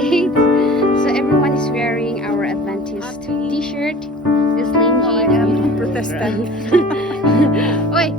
great. So everyone is wearing our Adventist t-shirt. This Lingy. Protestant. Wait,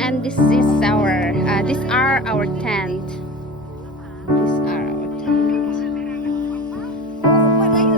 and this is our these are our tent. These are our tent.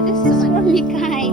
This is from Mikay.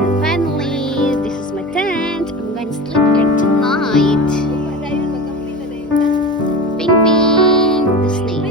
And finally, this is my tent. I'm going to sleep here tonight. Ping ping. The sleep.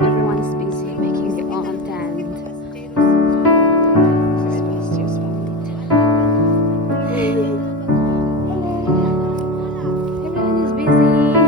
Everyone's busy making their own tent. Everyone is busy.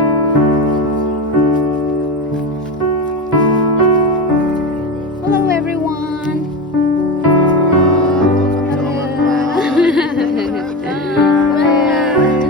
Hello, everyone.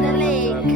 The lake.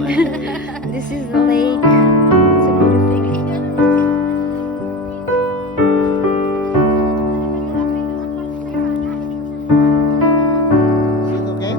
This is the lake. It's a beautiful lake. Okay?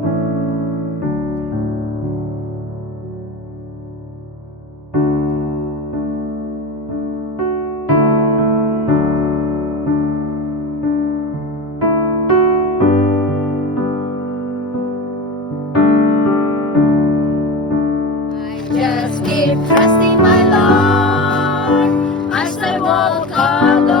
Just keep trusting my Lord as I walk alone.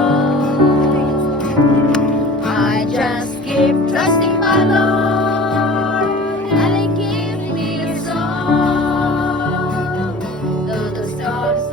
I just keep trusting my Lord and He gives me a song. Though the storms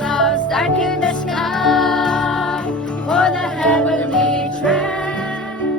darken the sky for the heavenly train.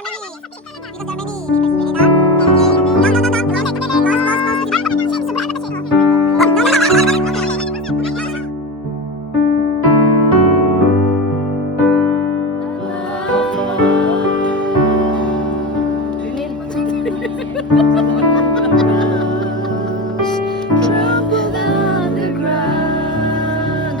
Trampled on the ground,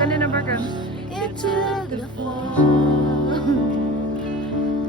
into the fall,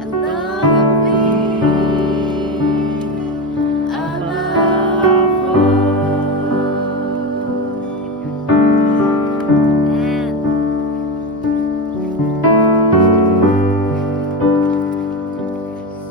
and love me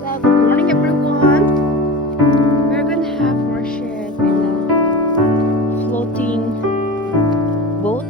So good morning, everyone. We're gonna have worship in a floating boat.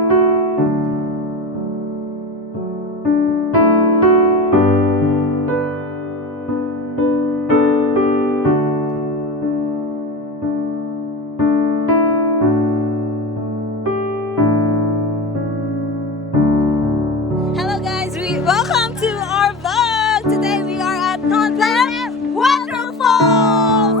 Hello guys, welcome to our vlog. Today we are at Nonplan Waterfall.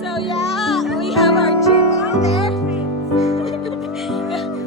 So yeah, we have our gym out there.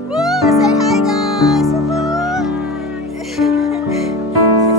Woo, say hi guys.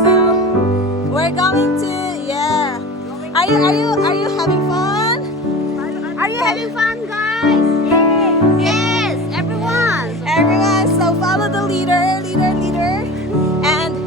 So we're going to Are you having fun? Are you having fun, guys? Yes, everyone. Everyone, so follow the leader, and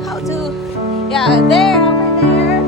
how to, there, over there,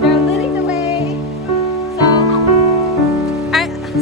they're leading the way. So,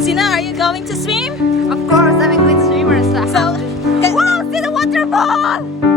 Sina, are you going to swim? Of course, I'm a good swimmer. So, wow, see the waterfall!